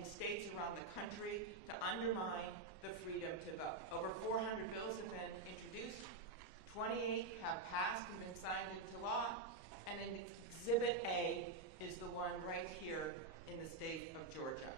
in states around the country to undermine the freedom to vote. Over 400 bills have been introduced, 28 have passed and been signed into law, and in Exhibit A is the one right here in the state of Georgia.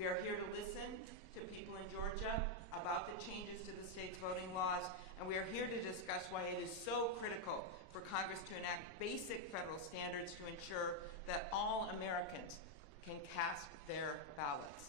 We are here to listen to people in Georgia about the changes to the state's voting laws, and we are here to discuss why it is so critical for Congress to enact basic federal standards to ensure that all Americans can cast their ballots.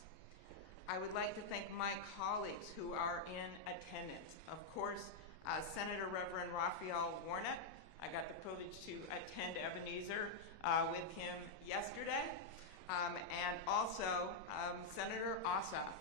I would like to thank my colleagues who are in attendance. Of course, Senator Reverend Raphael Warnock. I got the privilege to attend Ebenezer with him yesterday. And also Senator Ossoff,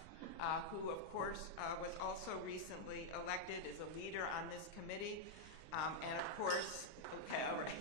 who of course was also recently elected as a leader on this committee. And of course, okay, all right.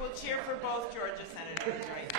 We'll cheer for both Georgia senators, right?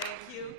Thank you.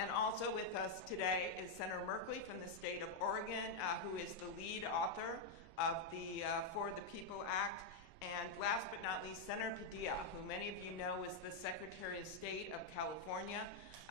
And also with us today is Senator Merkley from the state of Oregon, who is the lead author of the For the People Act. And last but not least, Senator Padilla, who many of you know is the Secretary of State of California,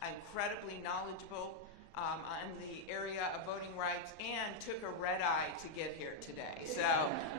incredibly knowledgeable on the area of voting rights, and took a red eye to get here today. So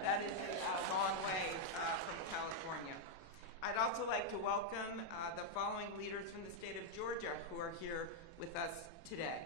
that is a long way from California. I'd also like to welcome the following leaders from the state of Georgia who are here with us today.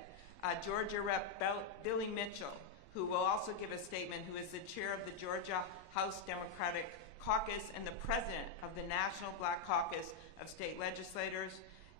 Georgia Rep. Billy Mitchell, who will also give a statement, who is the chair of the Georgia House Democratic Caucus and the president of the National Black Caucus of State Legislators.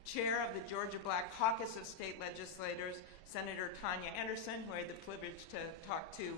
Chair of the Georgia Black Caucus of State Legislators, Senator Tanya Anderson, who I had the privilege to talk to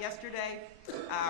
yesterday.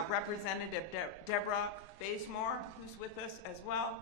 Representative Deborah Bazemore, who's with us as well.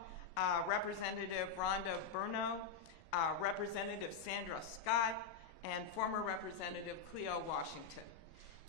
Representative Rhonda Burno, Representative Sandra Scott, and former Representative Cleo Washington.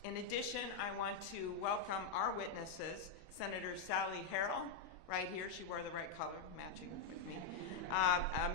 In addition, I want to welcome our witnesses, Senator Sally Harrell, right here, she wore the right color, matching with me.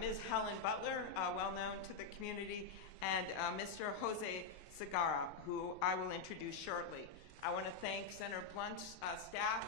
Ms. Helen Butler, well known to the community, and Mr. Jose Segarra, who I will introduce shortly. I want to thank Senator Blunt's staff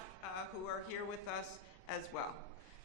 who are here with us as well.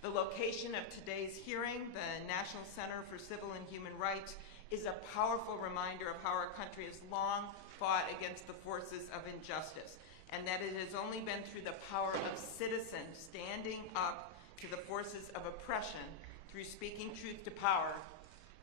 The location of today's hearing, the National Center for Civil and Human Rights, is a powerful reminder of how our country has long fought against the forces of injustice, and that it has only been through the power of citizens standing up to the forces of oppression through speaking truth to power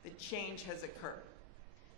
that change has occurred.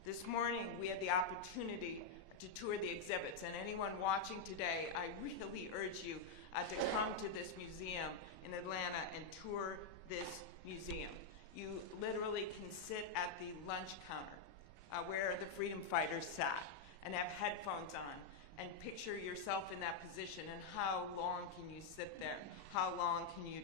This morning, we had the opportunity to tour the exhibits, and anyone watching today, I really urge you to come to this museum in Atlanta and tour this museum. You literally can sit at the lunch counter where the freedom fighters sat and have headphones on and picture yourself in that position, and how long can you sit there? How long can you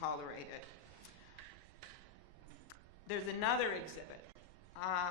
tolerate it? There's another exhibit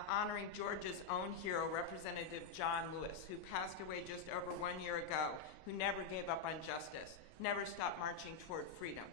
honoring Georgia's own hero, Representative John Lewis, who passed away just over 1 year ago, who never gave up on justice, never stopped marching toward freedom.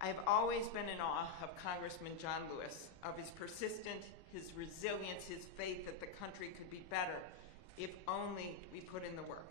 I've always been in awe of Congressman John Lewis, of his persistence, his resilience, his faith that the country could be better if only we put in the work.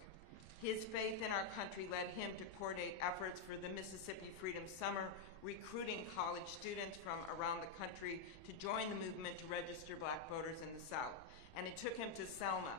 His faith in our country led him to coordinate efforts for the Mississippi Freedom Summer, recruiting college students from around the country to join the movement to register black voters in the South. And it took him to Selma,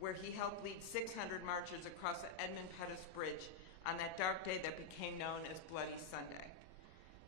where he helped lead 600 marchers across the Edmund Pettus Bridge on that dark day that became known as Bloody Sunday.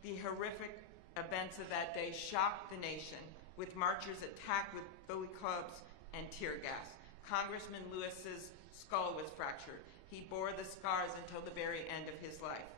The horrific events of that day shocked the nation, with marchers attacked with billy clubs and tear gas. Congressman Lewis's skull was fractured. He bore the scars until the very end of his life.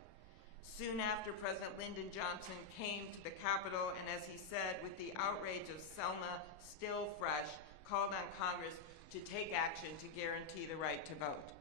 Soon after, President Lyndon Johnson came to the Capitol and, as he said, with the outrage of Selma still fresh, called on Congress to take action to guarantee the right to vote.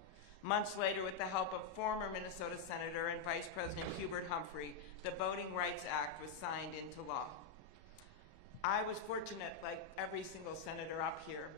Months later, with the help of former Minnesota Senator and Vice President Hubert Humphrey, the Voting Rights Act was signed into law. I was fortunate, like every single senator up here,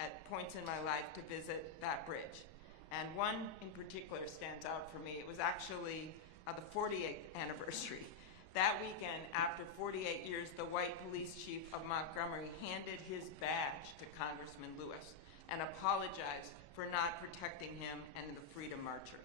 at points in my life to visit that bridge. And one in particular stands out for me. It was actually the 48th anniversary. That weekend, after 48 years, the white police chief of Montgomery handed his badge to Congressman Lewis and apologized for not protecting him and the freedom marchers.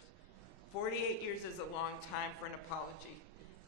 48 years is a long time for an apology.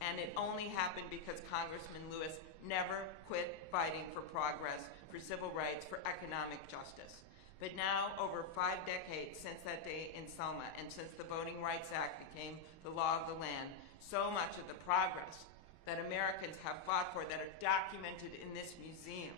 And it only happened because Congressman Lewis never quit fighting for progress, for civil rights, for economic justice. But now, over 5 decades since that day in Selma, and since the Voting Rights Act became the law of the land, so much of the progress that Americans have fought for, that are documented in this museum,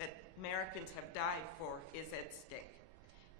that Americans have died for, is at stake.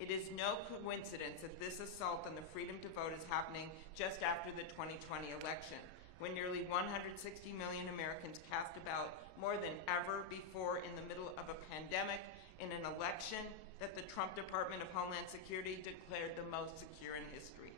It is no coincidence that this assault on the freedom to vote is happening just after the 2020 election, when nearly 160 million Americans cast a ballot, more than ever before, in the middle of a pandemic, in an election that the Trump Department of Homeland Security declared the most secure in history.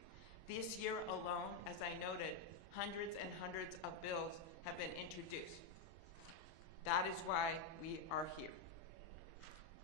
This year alone, as I noted, hundreds and hundreds of bills have been introduced. That is why we are here.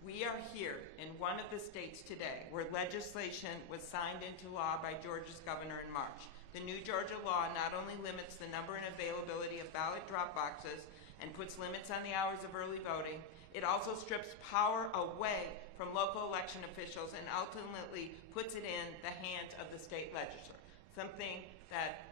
We are here in one of the states today where legislation was signed into law by Georgia's governor in March. The new Georgia law not only limits the number and availability of ballot drop boxes and puts limits on the hours of early voting, it also strips power away from local election officials and ultimately puts it in the hands of the state legislature, something that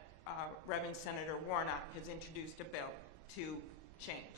Reverend Senator Warnock has introduced a bill to change.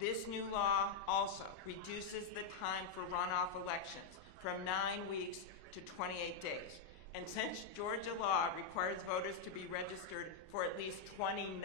This new law also reduces the time for runoff elections from 9 weeks to 28 days. And since Georgia law requires voters to be registered for at least 29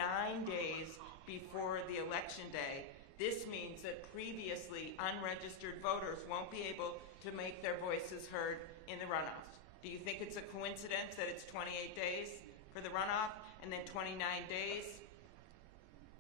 days before the election day, this means that previously unregistered voters won't be able to make their voices heard in the runoffs. Do you think it's a coincidence that it's 28 days for the runoff and then 29 days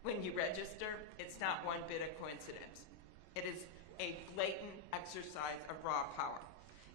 when you register? It's not one bit of coincidence. It is a blatant exercise of raw power.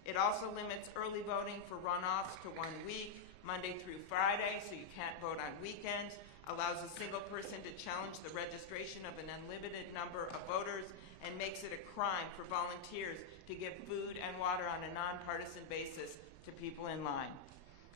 It also limits early voting for runoffs to 1 week, Monday through Friday, so you can't vote on weekends, allows a single person to challenge the registration of an unlimited number of voters, and makes it a crime for volunteers to give food and water on a nonpartisan basis to people in line.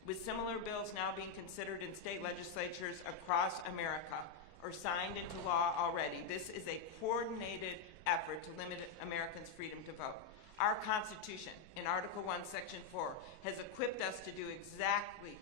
With similar bills now being considered in state legislatures across America, or signed into law already, this is a coordinated effort to limit Americans' freedom to vote. Our Constitution, in Article 1, Section 4, has equipped us to do exactly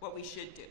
what we should do.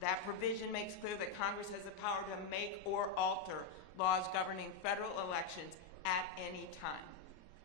That provision makes clear that Congress has the power to make or alter laws governing federal elections at any time.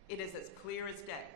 It is as clear as day.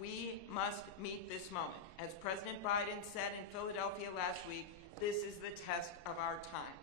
We must meet this moment. As President Biden said in Philadelphia last week, this is the test of our time.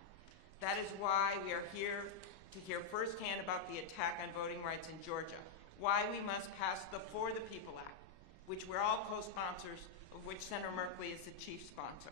That is why we are here to hear firsthand about the attack on voting rights in Georgia, why we must pass the For the People Act, which we're all co-sponsors, of which Senator Merkley is the chief sponsor.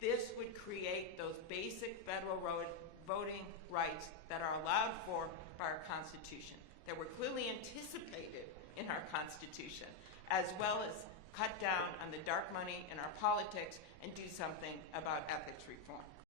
This would create those basic federal voting rights that are allowed for by our Constitution, that were clearly anticipated in our Constitution, as well as cut down on the dark money in our politics and do something about ethics reform.